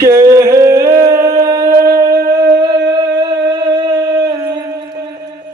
કે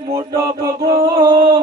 મોટા ભગો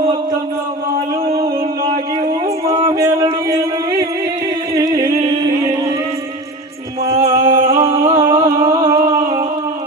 મતન વાલું લાગ્યું માં મેલડી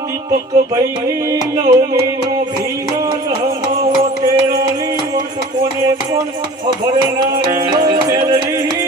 દીપક ભાઈ નવમીનો ભીનો ધમાવો તેરાની વખત કોને કોણ ખબર નારી મેલડી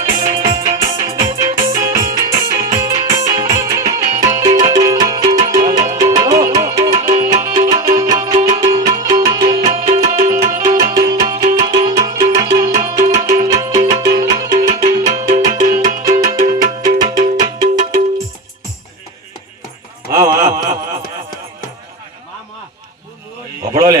ભબડો લે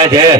જય જય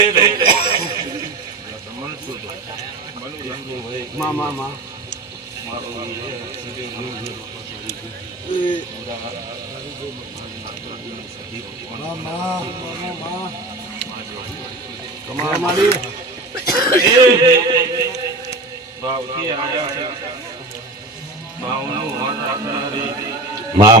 મા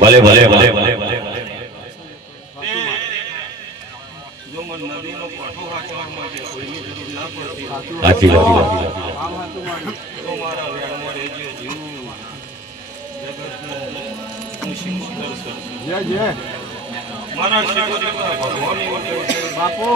ભલે ભલે ભલે ભલે સાચી બાપુ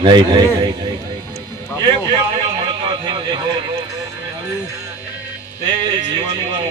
નહીં નહીં તે જીવનમાં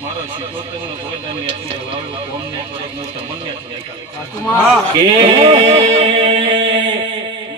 મારા શિકોતરનો કોઈ દાની આટલું હલાવેલું કોમ ન કરે હું તમને કે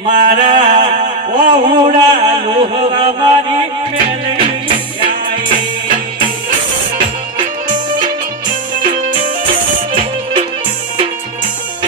મારા ઓહુડા લોહવા મારી મેલડી જાય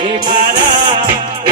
એ મારા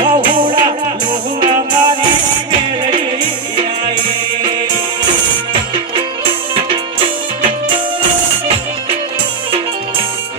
ઓહુડા લોહવા મારી મેલડી જાય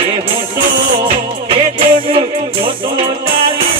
એ હોતો એ દોનું હોતો તારી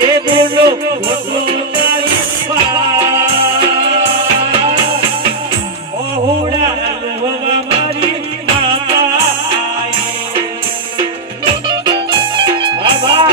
એ દોનો હોતો તારી ઓહુડા લોહવા મારી માતા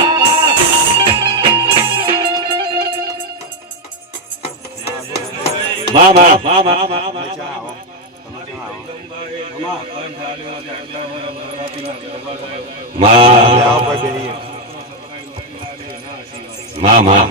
મામા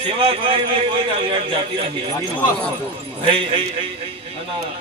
સેવા કરીને કોઈ જાતિ નથી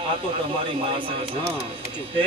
આ તો તમારી માં છે તે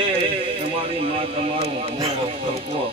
તમારી માં તમારું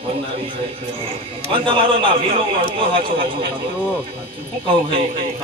બનાવી છે પણ તમારો નાભીનો વળતો સાચો હું કહું ભાઈ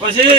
પછી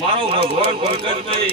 મારો ભગવાન પ્રગટભાઈ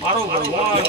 મારો ભગવાન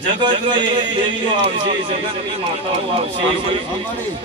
જગતની દેવીઓ આવશે, જગતની માતાઓ આવશે,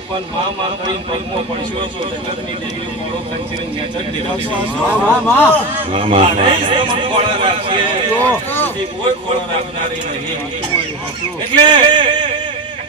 પણ મા માતાની પગમાં પડશો તો જગતની દેવીઓ મોડો ખંચરી નેચક દેવાશે. ખોળા રાખીએ કોઈ ખોળા રાખનારી નહીં. એટલે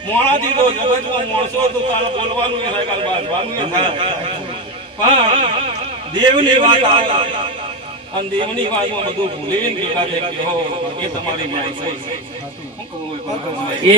મોડાથી તો જગતમાં માણસો તો તારે બોલવાનું એ થાય, બાંધવાનું એ થાય, પણ દેવની વાત આવે અને દેવની વાતમાં બધું ભૂલીને ભેગા થઈ ગયો એ તમારી ન્યાય છે. એ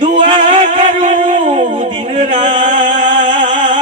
દુઆ કરું દિન રાત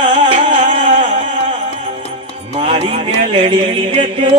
મારી મેલડી તો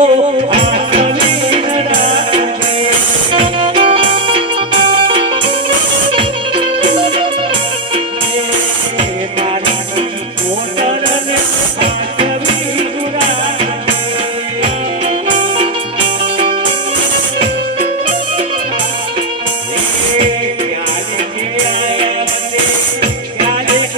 આસમી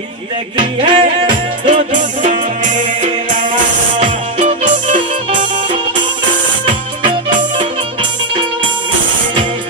जिंदगी है दो दिन का मेला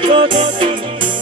दो दिन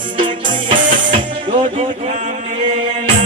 जिंदगी है दो दिन का मेला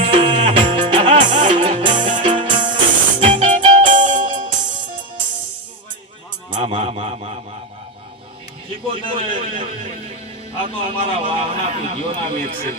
આ તો અમારા વાહના પેઢીઓના વેદ છે.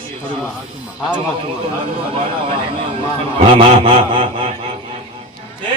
એ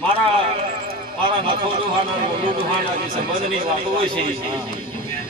મારા નખો દુહાના મોઢું દુહાના જે સંબંધની વાતો હોય છે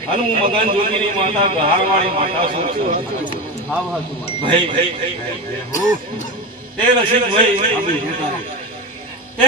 અને હું મગન જોગીની માતા ગહારવાળી માતા છું ભાઈ તે રસિકભાઈ તે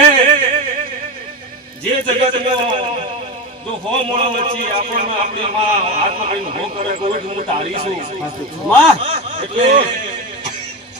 જે જગતમાં જો હો મોણા વચ્ચે આપણને આપણી માં હાથ પકડીને હો કરે કોઈ હું તારીશું એટલે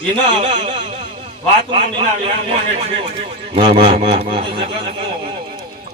એના વાતમાં એના વ્યામમાં હેઠે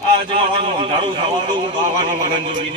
આ જવાનું અંધારું થવા દઉં બાવાની મગન જોગી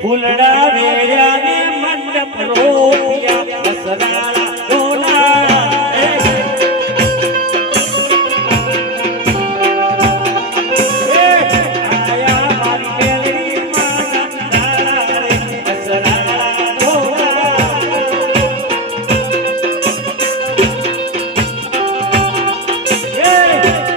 ફૂલડા વેર્યાને મંડપ રોપ્યા બસરા ડોલા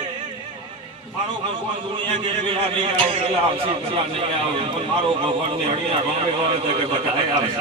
મારો ભગવાન દુનિયા કે પેલા નહીં આવે પેલા આવશે પેલા નહીં આવે પણ મારો ભગવાન ને હડિયા ગમે હોય તો કે બધાય આવશે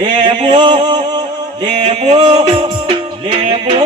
લેબો લેબો લેબો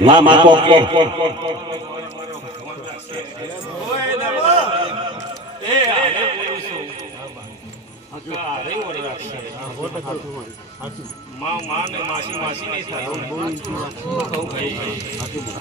મામા કોકે એ આને બોલીશું આરે ઓર રાખશે માં ને માસી નહીં થાય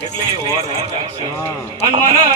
એટલે ઓર રાખશે અને માના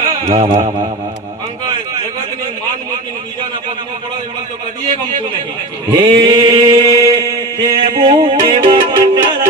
અંકલ જગતની માન મૂકીને બીજાના પગમાં પડે મને તો કદીએ ગમતું નહીં હે દેવો દેવ મંડળ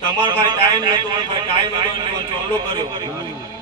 તમારા ભાઈ ટાઈમ નતો ટાઈમ હતો એટલે ચોલ્લો કર્યો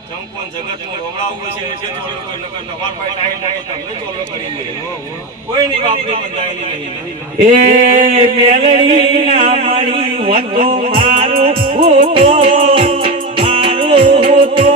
ચંપન જગતમાં રોવડાવું છે એટલે ચોલ્લો કર્યો નકર તમારા ભાઈ ટાઈમ નતો તમને ચોલ્લો કરી મેલ્યો કોઈ ની બાપની બંધાયેલી નહીં એ મેલડી ના મળી વંદો મારો હોતો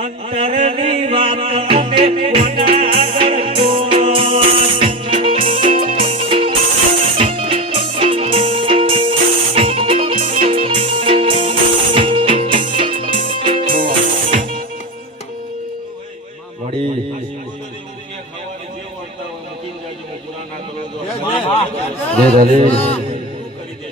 અંતરની વાત અમે કોના કરતો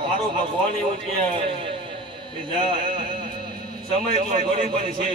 મારો ભગવાન એવું કે સમય તો ઘડી પણ છે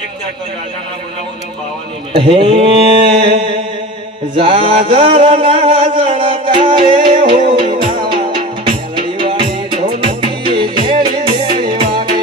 એક જાતનો રાજાના બનાવો ને બાવાની મેં હે જાજર ના જણકારે હોના મેલડી વાળી ઢોલકી જેડી જેડી વાગે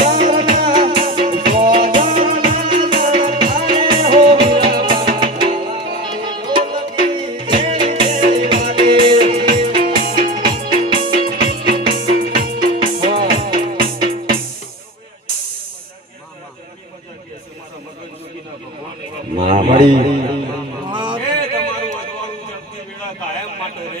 કરે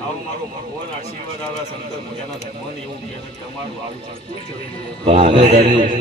આવું મારો ભગવાન આશીર્વાદ આવે શંકર ભગવાનના ધર્મને એવું કહે છે કે તમારું આવું ચાલતું જ રહે. વાહ